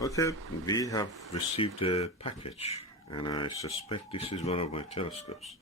Okay, we have received a package, and I suspect this is one of my telescopes.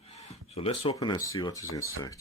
So let's open and see what is inside.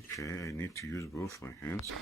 Okay, I need to use both my hands.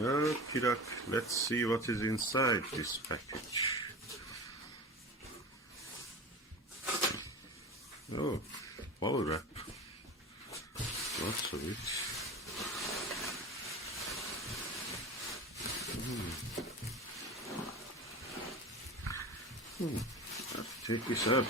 Okay, let's see what is inside this package. Oh, bubble wrap. Lots of it. Let's take this out.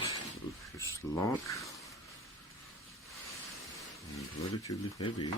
It's long and relatively heavy.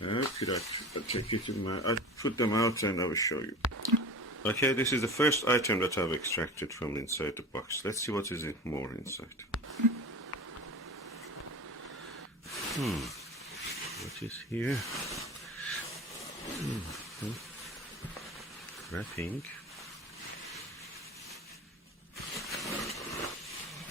Okay, I'll take it in my. I'll put them out and I will show you. Okay, this is the first item that I've extracted from inside the box. Let's see what is more inside. What is here? Wrapping.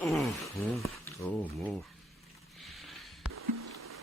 Oh, more.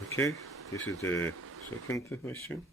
Okay, this is the second question.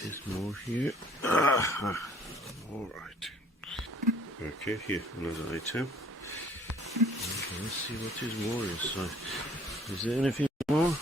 There's more here. All right. Okay, here another item. Okay, let's see what is more inside. Is there anything more?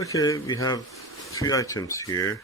Okay, we have 3 items here.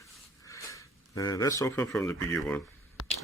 Let's open from the bigger one.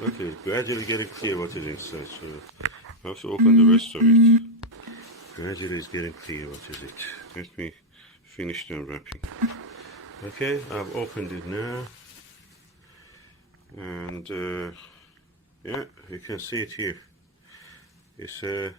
Okay, gradually getting clear what is inside, so I have to open the rest of it. Gradually it's getting clear what is it. Let me finish the unwrapping. Okay, I've opened it now. And yeah, you can see it here. It's a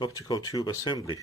optical tube assembly.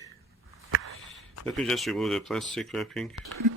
Let me just remove the plastic wrapping.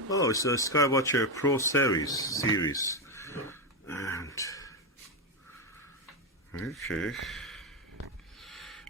Oh, it's a Skywatcher Pro series. And okay.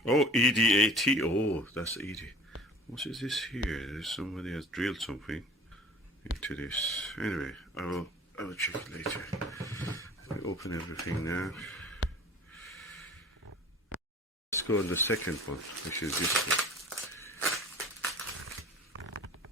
Oh, ED80. Oh, that's ED. What is this here? Somebody has drilled something into this. Anyway, I will check it later. Let me open everything now. Let's go on the second one, which is this one.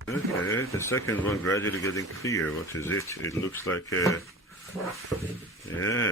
Okay, the second one gradually getting clear. What is it? It looks like a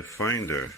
finder.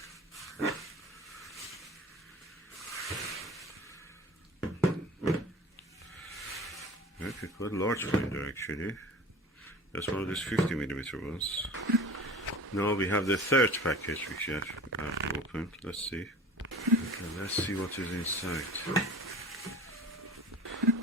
Okay, quite a large finder actually. That's one of these 50mm ones. Now we have the third package which I have to open. Let's see. Okay, let's see what is inside.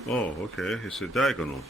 Oh, okay, it's a diagonal.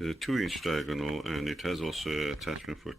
It's a 2-inch diagonal, and it has also an attachment for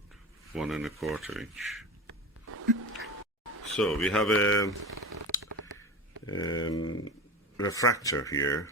1 1/4 inch. So we have a refractor here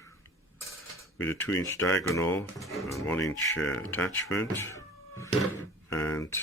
with a 2-inch diagonal, and 1-inch attachment, and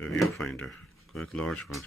a viewfinder, quite large one.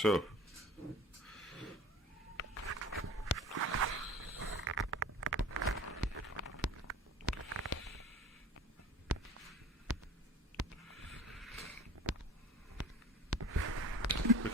So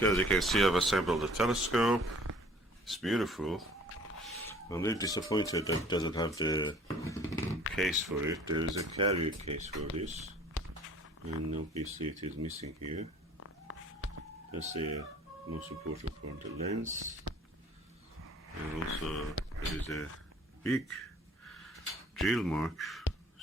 as you can see, I've assembled the telescope. It's beautiful. I'm a little disappointed that it doesn't have the case for it. There is a carrier case for this, and obviously it is missing here. That's the most important part, the lens. And also there is a big drill mark.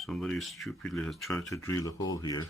Somebody stupidly has tried to drill a hole here.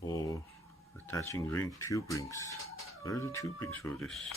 Or attaching tube rings. Where are the tube rings for this?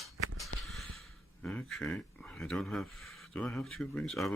Okay, I don't have. Do I have tube rings? I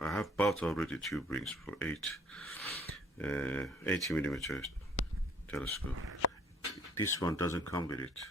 have bought already tube rings for 80mm telescope. This one doesn't come with it.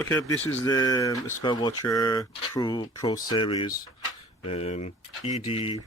Okay, this is the Skywatcher Pro series ED80.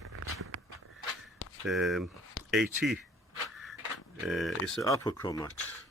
It's an Apochromatic,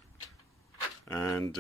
and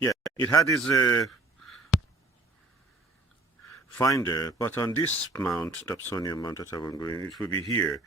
yeah, it had this finder, but on this mount, the Epsonium mount that I'm going, it will be here.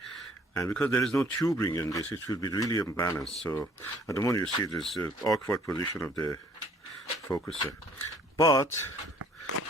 And because there is no tubing in this, it will be really unbalanced. So at the moment you see this awkward position of the focuser. But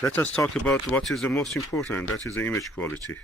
let us talk about what is the most important, that is the image quality.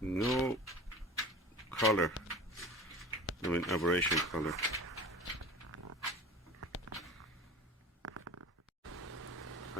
No color, I mean aberration color.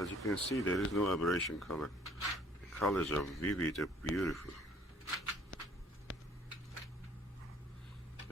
As you can see, there is no aberration color. The colors are vivid and beautiful.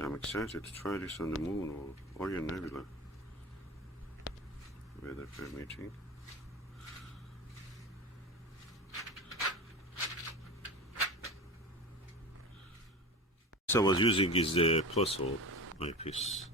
I'm excited to try this on the moon or Orion Nebula, weather permitting. I was using is the Plossl eyepiece,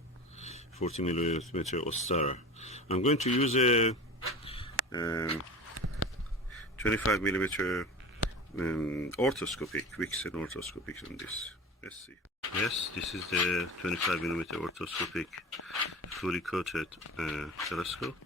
40mm Ostara. I'm going to use a 25mm orthoscopic, Vixen orthoscopic on this. Let's see. Yes, this is the 25mm orthoscopic fully coated telescope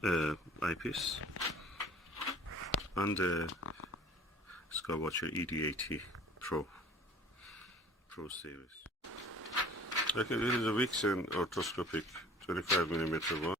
eyepiece on the Skywatcher ED80 Pro series. Okay, this is a Vixen orthoscopic 25mm one.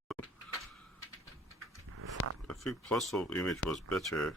I think Plossl image was better,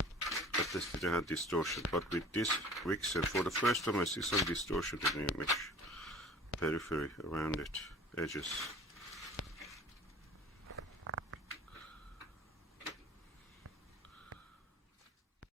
at least it didn't have distortion, but with this Vixen, for the first time I see some distortion in the image, periphery around it, edges.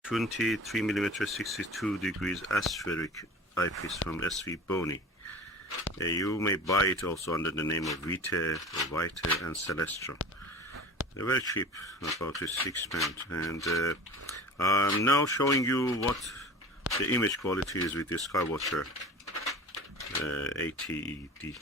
(23mm 62 degrees aspheric eyepiece from SV Boni. You may buy it also under the name of Vite, and Celestro. They're very cheap, about £6. And I'm now showing you what the image quality is with the Skywatcher ED80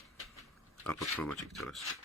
Apochromatic telescope.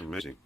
Amazing.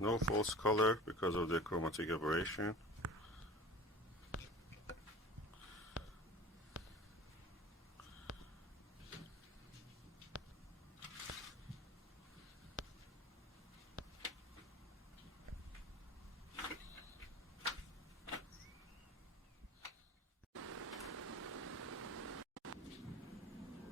No false color because of the chromatic aberration.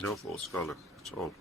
No false color at all.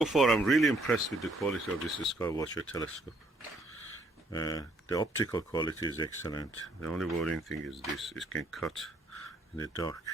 So far I'm really impressed with the quality of this Skywatcher telescope. The optical quality is excellent. The only worrying thing is this, it can cut in the dark.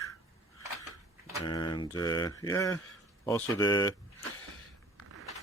And yeah, also the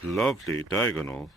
lovely diagonal.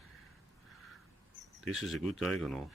This is a good diagonal.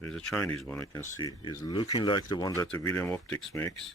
There's a Chinese one I can see. It's looking like the one that the William Optics makes.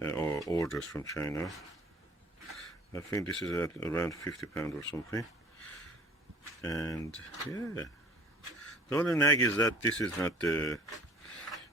Or orders from China. I think this is at around £50 or something. And yeah, the only nag is that this is not the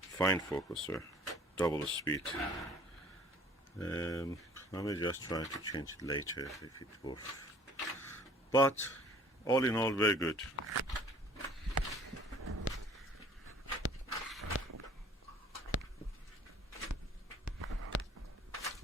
fine focuser, double speed. I may just try to change it later if it works. But all in all, very good.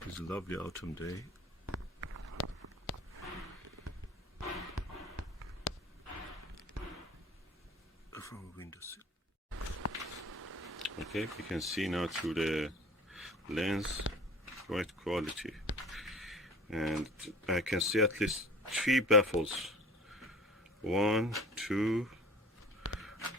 It's a lovely autumn day. From a windowsill. Okay, you can see now through the lens, great quality. And I can see at least 3 baffles. 1, 2,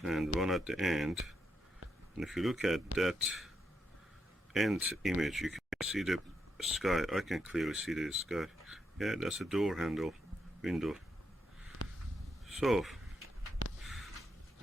and one at the end. And if you look at that end image, you can see the sky. I can clearly see the sky. Yeah, that's a door handle, window. So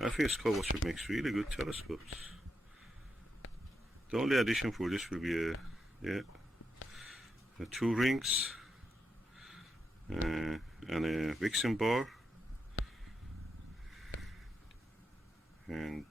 I think Skywatcher makes really good telescopes. The only addition for this will be two rings and a Vixen bar, and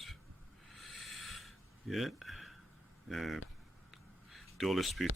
dual speed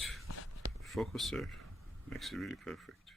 focuser makes it really perfect.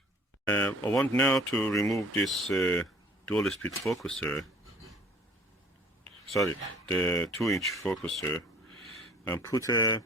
I want now to remove this dual speed focuser, sorry, the 2-inch focuser, and put a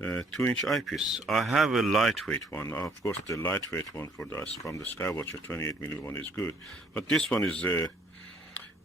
2-inch eyepiece. I have a lightweight one. Of course, the lightweight one from the Skywatcher 28mm one is good, but this one is a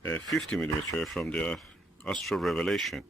50mm from the Astro Revelation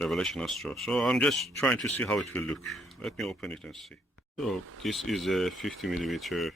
Astro. So I'm just trying to see how it will look. Let me open it and see. So this is a 50mm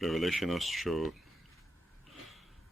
Revelation Astro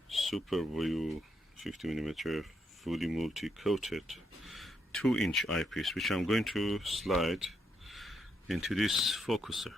Super View 50mm fully multi-coated 2-inch eyepiece, which I'm going to slide into this focuser.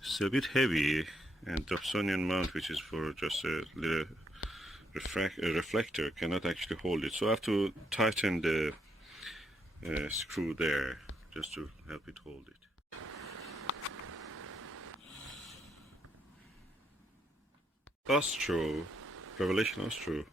It's a bit heavy, and Dobsonian mount, which is for just a little reflector, cannot actually hold it. So I have to tighten the screw there just to help it hold it. Astro, Revelation Astro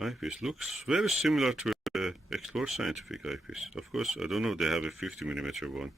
eyepiece looks very similar to the Explore Scientific eyepiece. Of course, I don't know if they have a 50mm one.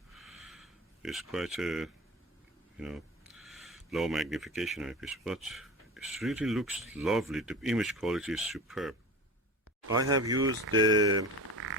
It's quite a, low magnification eyepiece, but it really looks lovely. The image quality is superb. I have used the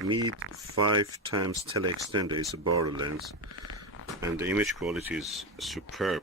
Meade 5x teleextender. It's a Barlow lens, and the image quality is superb.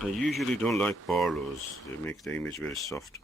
I usually don't like Barlows. They make the image very soft.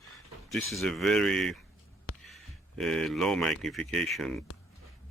This is a very low magnification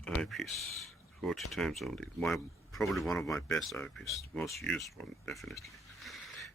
eyepiece, 40 times only. Probably one of my best eyepieces, most used one, definitely.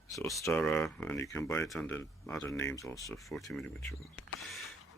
It's Ostara, and you can buy it under other names also, 40mm one.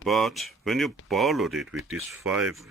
But when you Barlowed it with this 5x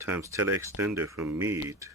teleextender from Meade,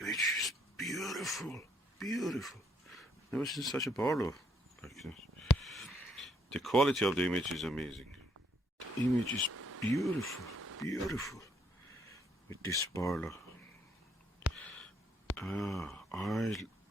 which is beautiful, beautiful. Never seen such a Barlow like that. The quality of the image is amazing. The image is beautiful, beautiful with this Barlow.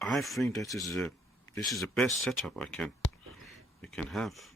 I think this is the best setup I can have.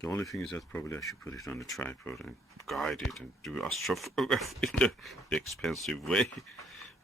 The only thing is that probably I should put it on a tripod and guide it and do astrophotography in the expensive way.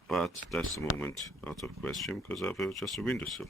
But that's the moment out of question because I have just a windowsill.